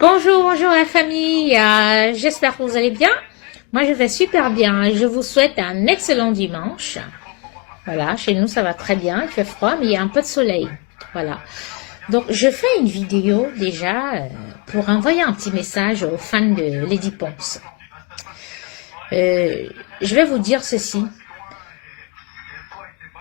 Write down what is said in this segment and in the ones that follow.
Bonjour, bonjour la famille, j'espère que vous allez bien. Moi je vais super bien, je vous souhaite un excellent dimanche. Voilà, chez nous ça va très bien, il fait froid mais il y a un peu de soleil. Voilà, donc je fais une vidéo déjà pour envoyer un petit message aux fans de Lady Ponce. Je vais vous dire ceci,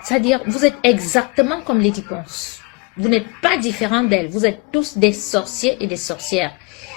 c'est-à-dire vous êtes exactement comme Lady Ponce. Vous n'êtes pas différent d'elle, vous êtes tous des sorciers et des sorcières.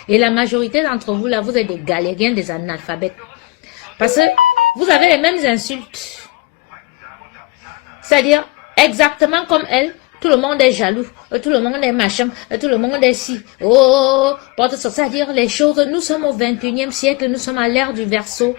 Et la majorité d'entre vous, là, vous êtes des galériens, des analphabètes. Parce que vous avez les mêmes insultes. C'est-à-dire, exactement comme elle, tout le monde est jaloux, tout le monde est machin, tout le monde est si. Oh, porte ça, c'est-à-dire les choses, nous sommes au 21e siècle, nous sommes à l'ère du Verseau.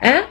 Hein?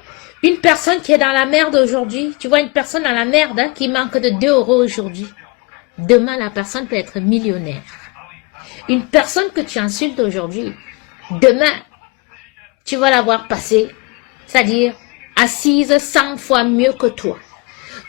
Une personne qui est dans la merde aujourd'hui, tu vois une personne dans la merde hein, qui manque de 2 euros aujourd'hui. Demain, la personne peut être millionnaire. Une personne que tu insultes aujourd'hui, demain, tu vas la voir passer, c'est-à-dire assise 100 fois mieux que toi.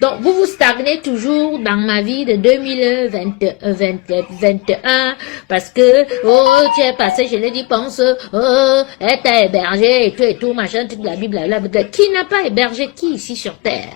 Donc, vous vous stagnez toujours dans ma vie de 2021, parce que, oh, tu es passé, je l'ai dit, pense, oh, elle t'a hébergé, et tout, machin, toute la Bible, blablabla. Qui n'a pas hébergé qui ici sur terre?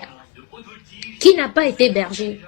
Qui n'a pas été hébergé?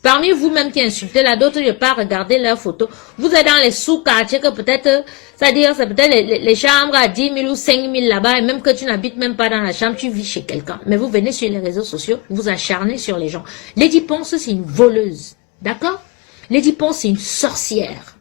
Parmi vous-même qui insultez là, d'autres ne pas regarder leurs photos. Vous êtes dans les sous-quartiers que peut-être, c'est-à-dire c'est peut-être les chambres à 10 000 ou 5 000 là-bas, et même que tu n'habites même pas dans la chambre, tu vis chez quelqu'un. Mais vous venez sur les réseaux sociaux, vous acharnez sur les gens. Lady Ponce, c'est une voleuse. D'accord? Lady Ponce, c'est une sorcière.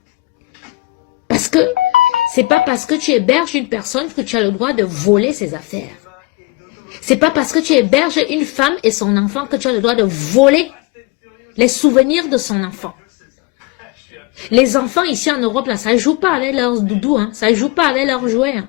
Parce que c'est pas parce que tu héberges une personne que tu as le droit de voler ses affaires. C'est pas parce que tu héberges une femme et son enfant que tu as le droit de voler les souvenirs de son enfant. Les enfants ici en Europe, là, ça joue pas avec leurs doudous, hein. Ça joue pas avec leurs jouets. Hein.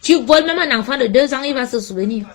Tu voles même un enfant de 2 ans, il va se souvenir.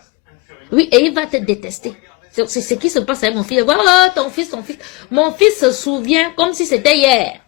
Oui, et il va te détester. C'est ce qui se passe avec mon fils. Oh, ton fils, ton fils. Mon fils se souvient comme si c'était hier.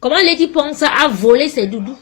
Comment Lady Ponce a volé ses doudous.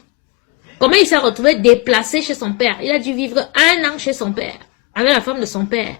Comment il s'est retrouvé déplacé chez son père. Il a dû vivre 1 an chez son père, avec la femme de son père.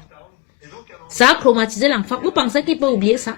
Ça a traumatisé l'enfant. Vous pensez qu'il peut oublier ça?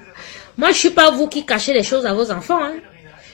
Moi, je ne suis pas vous qui cachez les choses à vos enfants. Hein.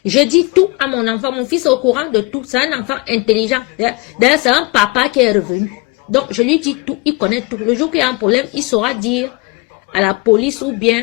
Je dis tout à mon enfant. Mon fils est au courant de tout. C'est un enfant intelligent. D'ailleurs, c'est un papa qui est revenu. Donc, je lui dis tout. Il connaît tout. Le jour qu'il y a un problème, il saura dire à la police ou bien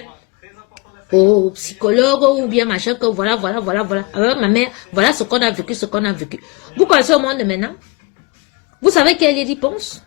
au psychologue ou bien machin que voilà. Alors, ma mère, voilà ce qu'on a vécu, ce qu'on a vécu. Vous connaissez au monde maintenant? Vous savez quelle est Ponce?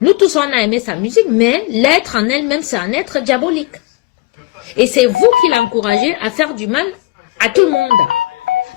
Nous tous, on a aimé sa musique, mais l'être en elle-même, c'est un être diabolique. Et c'est vous qui l'encouragez à faire du mal à tout le monde.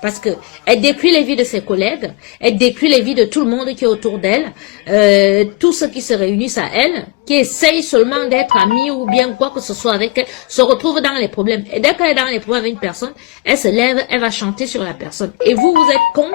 Parce que elle détruit les vies de ses collègues, elle détruit les vies de tout le monde qui est autour d'elle, tous ceux qui se réunissent à elle, qui essayent seulement d'être amis ou bien quoi que ce soit avec elle, se retrouvent dans les problèmes. Et dès qu'elle est dans les problèmes avec une personne, elle se lève, elle va chanter sur la personne. Et vous, vous êtes cons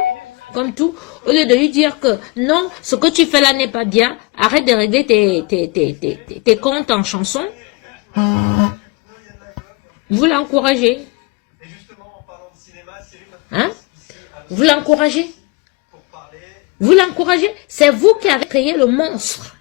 comme tout, au lieu de lui dire que non, ce que tu fais là n'est pas bien, arrête de régler tes comptes en chanson, vous l'encouragez. Hein? Vous l'encouragez. Vous l'encouragez. C'est vous qui avez créé le monstre.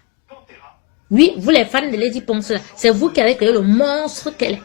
Oui, vous les fans de Lady Ponce, c'est vous qui avez créé le monstre qu'elle est.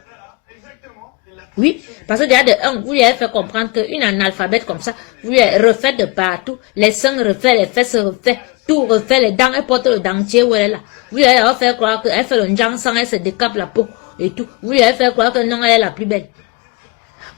Oui, parce que déjà de un, vous lui avez fait comprendre qu'une analphabète comme ça, vous lui avez refait de partout, les seins refait, les fesses refait, tout refait, les dents, elle porte le dentier où elle est là. Vous lui avez fait croire qu'elle fait le jansan, elle se décape la peau et tout. Vous lui avez fait croire que non, elle est la plus belle.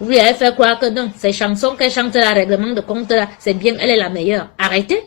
Vous lui avez fait croire que non, ces chansons qu'elle chante là, règlement de compte là, c'est bien, elle est la meilleure. Arrêtez.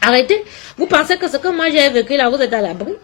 Arrêtez. Vous pensez que ce que moi j'ai vécu là, vous êtes à l'abri?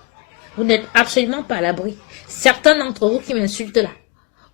Vous n'êtes absolument pas à l'abri. Certains d'entre vous qui m'insultent là,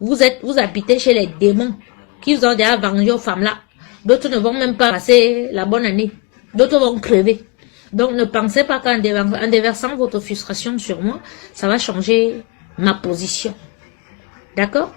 vous habitez chez les démons qui vous ont déjà vendu aux femmes là. D'autres ne vont même pas passer la bonne année. D'autres vont crever. Donc ne pensez pas qu'en déversant votre frustration sur moi, ça va changer ma position. D'accord?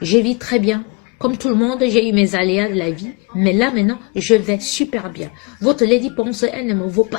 Je vis très bien. Comme tout le monde, j'ai eu mes aléas de la vie. Mais là maintenant, je vais super bien. Votre Lady Ponce, elle ne me vaut pas.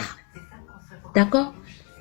D'accord?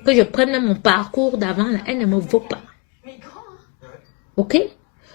Que je prenne mon parcours d'avant, elle ne me vaut pas. Ok?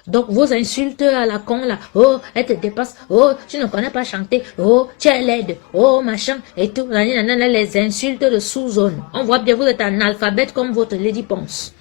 Donc, vos insultes à la con, là, oh, elle te dépasse, oh, tu ne connais pas chanter, oh, tu es laide, oh, machin, et tout, les insultes de sous-zone. On voit bien, vous êtes un alphabète comme votre Lady Ponce.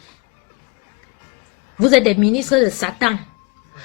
Vous êtes des ministres de Satan.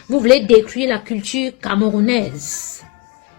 Vous voulez détruire la culture camerounaise.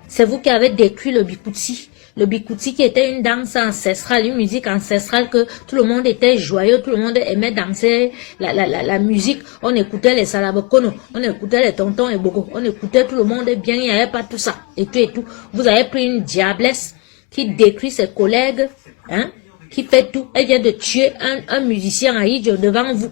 C'est vous qui avez détruit le bikouti. Le bikouti qui était une danse ancestrale, une musique ancestrale que tout le monde était joyeux, tout le monde aimait danser la musique. On écoutait les salabokono, on écoutait les tontons et bogo, on écoutait tout le monde bien, il n'y avait pas tout ça et tout et tout. Vous avez pris une diablesse qui détruit ses collègues, hein, qui fait tout. Elle vient de tuer un musicien à Idjo devant vous.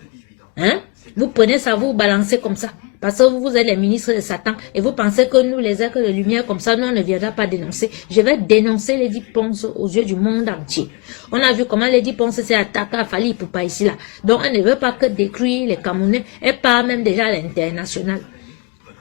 Hein? Vous prenez ça, vous balancez comme ça. Parce que vous êtes les ministres de Satan et vous pensez que nous, les êtres de lumière comme ça, nous, on ne viendra pas dénoncer. Je vais dénoncer Lady Ponce aux yeux du monde entier. On a vu comment Lady Ponce s'est attaquée à Fali Ipupa ici là. Donc, elle ne veut pas que détruire les Camerounais. Elle part même déjà à l'international.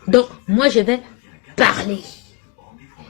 Donc, moi, je vais parler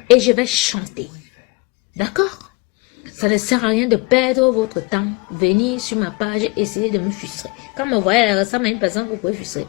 et je vais chanter. D'accord? Ça ne sert à rien de perdre votre temps. Venir sur ma page, essayer de me frustrer. Quand me voyez, elle ressemble à une personne que vous pouvez frustrer.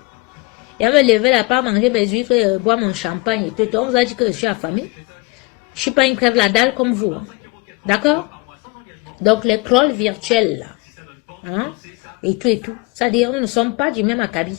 Et elle me lever là, pas manger mes huîtres, boire mon champagne et tout. On vous a dit que je suis affamée. Je ne suis pas une crève la dalle comme vous. Hein. D'accord? Donc les trolls virtuels là. Hein? Et tout. C'est-à-dire, nous ne sommes pas du même acabit.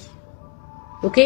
Ok?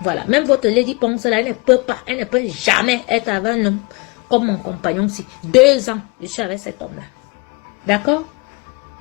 Voilà. Même votre Lady Ponce là, elle ne peut jamais être avec un homme comme mon compagnon aussi. 2 ans, je suis avec cet homme-là. D'accord?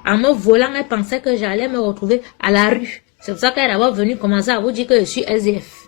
En me volant, elle pensait que j'allais me retrouver à la rue. C'est pour ça qu'elle est venue commencer à vous dire que je suis SDF.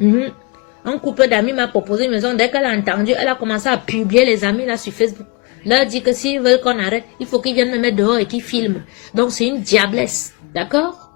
Un couple d'amis m'a proposé une maison. Dès qu'elle a entendu, elle a commencé à publier les amis là sur Facebook. Leur dit que s'ils veulent qu'on arrête, il faut qu'ils viennent me mettre dehors et qu'ils filment. Donc c'est une diablesse. D'accord?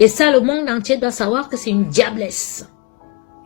Et ça, le monde entier doit savoir que c'est une diablesse.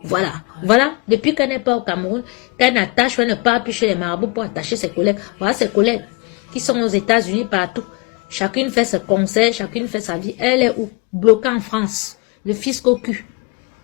Voilà. Voilà. Depuis qu'elle n'est pas au Cameroun, qu'elle n'attache, elle ne part plus chez les marabouts pour attacher ses collègues. Voilà ses collègues qui sont aux États-Unis partout. Chacune fait ses concerts, chacune fait sa vie. Elle est où? Bloquée en France. Le fisc au cul.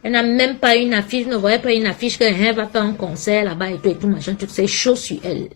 Elle n'a même pas une affiche, ne voyait pas une affiche qu'elle va faire un concert là-bas et tout machin. Tout c'est chaud sur elle.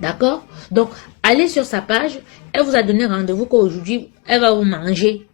D'accord? Donc, allez sur sa page. Elle vous a donné rendez-vous qu'aujourd'hui, elle va vous manger.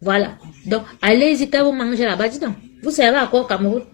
Voilà. Donc, allez-y qu'elle vous mange là-bas. Dis donc, vous servez à quoi au Cameroun?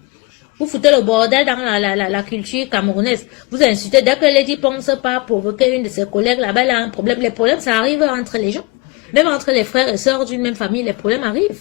Vous foutez le bordel dans la culture camerounaise. Vous insultez. Dès que Lady Ponce part provoquer une de ses collègues là-bas, elle a un problème. Les problèmes, ça arrive entre les gens. Même entre les frères et sœurs d'une même famille, les problèmes arrivent.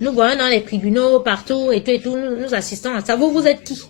Nous voyons dans les tribunaux, partout, et tout, nous assistons à ça. Vous êtes qui?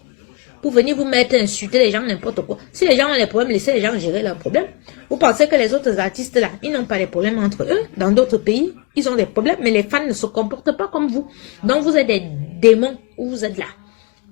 Pour venir vous mettre, insulter les gens, n'importe quoi. Si les gens ont les problèmes, laissez les gens gérer leurs problèmes. Vous pensez que les autres artistes là, ils n'ont pas de problèmes entre eux? Dans d'autres pays, ils ont des problèmes, mais les fans ne se comportent pas comme vous. Donc vous êtes des démons où vous êtes là.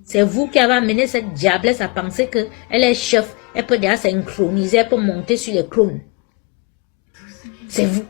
C'est vous qui avez amené cette diablesse à penser qu'elle est chef. Elle peut déjà synchroniser, elle peut monter sur les clones. C'est vous.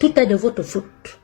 Tout est de votre faute.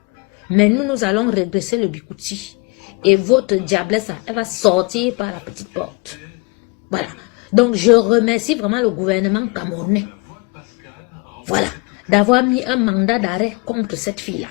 Mais nous allons redresser le bikouti. Et votre diablesse, elle va sortir par la petite porte. Voilà. Donc, je remercie vraiment le gouvernement camerounais. Voilà. D'avoir mis un mandat d'arrêt contre cette fille-là.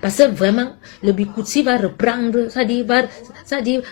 Parce que vraiment, le bikouti va reprendre,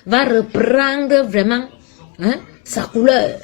va reprendre vraiment sa couleur.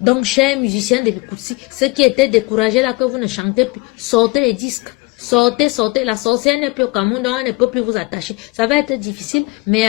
Donc, chers musiciens de bikouti, ceux qui étaient découragés là que vous ne chantez plus, sortez les disques. Sortez. La sorcière n'est plus au Cameroun, donc elle ne peut plus vous attacher. Ça va être difficile, mais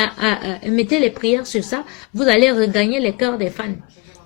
mettez les prières sur ça. Vous allez regagner les cœurs des fans.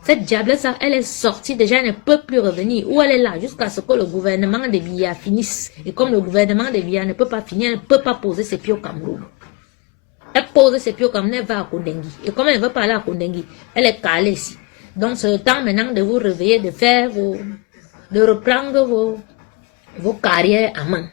Cette diablesse, elle est sortie déjà, elle ne peut plus revenir. Où elle est là, jusqu'à ce que le gouvernement de Biya finisse. Et comme le gouvernement de Biya ne peut pas finir, elle ne peut pas poser ses pieds au Cameroun. Elle pose ses pieds au Cameroun, elle va à Kondengui. Et comme elle veut pas aller à Kondengui, elle est calée ici. Donc c'est le temps maintenant de vous réveiller, de reprendre vos carrières à main.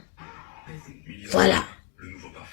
Voilà.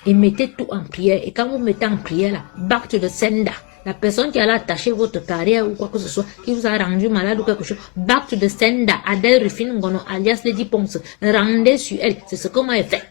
Et mettez tout en prière. Et quand vous mettez en prière, là, back to the sender. La personne qui a attaché votre carrière ou quoi que ce soit, qui vous a rendu malade ou quelque chose, back to the sender. Adèle Rufine Ngono, alias Lady Ponce. Rendez sur elle. C'est ce que moi j'ai fait.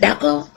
D'accord?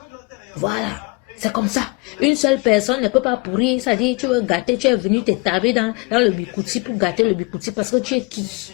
Voilà. C'est comme ça. Une seule personne ne peut pas pourrir. Ça dit, tu veux gâter, tu es venu t'établir dans le bikouti pour gâter le bikouti parce que tu es qui?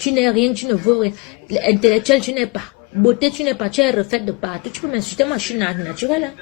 Tu n'es rien, tu ne veux rien. Intellectuel, tu n'es pas. Beauté, tu n'es pas. Tu es refaite de partout. Tu peux m'insulter, moi je suis naturelle. Hein?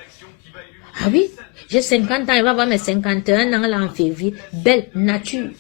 Ah oui, j'ai 50 ans, il va avoir mes 51 ans là en février. Belle nature.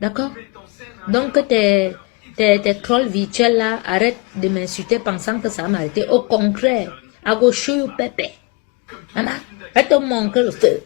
D'accord? Donc tes trolls virtuels là, arrête de m'insulter pensant que ça va m'arrêter. Au contraire, à gauche, pépé. Maman, va te montrer le feu.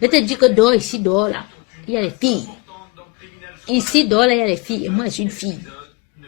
Je te dis que dehors, ici, dehors là, il y a les filles. Ici, dehors là, il y a les filles. Et moi, je suis une fille.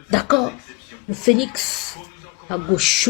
D'accord? Le phénix, à gauche,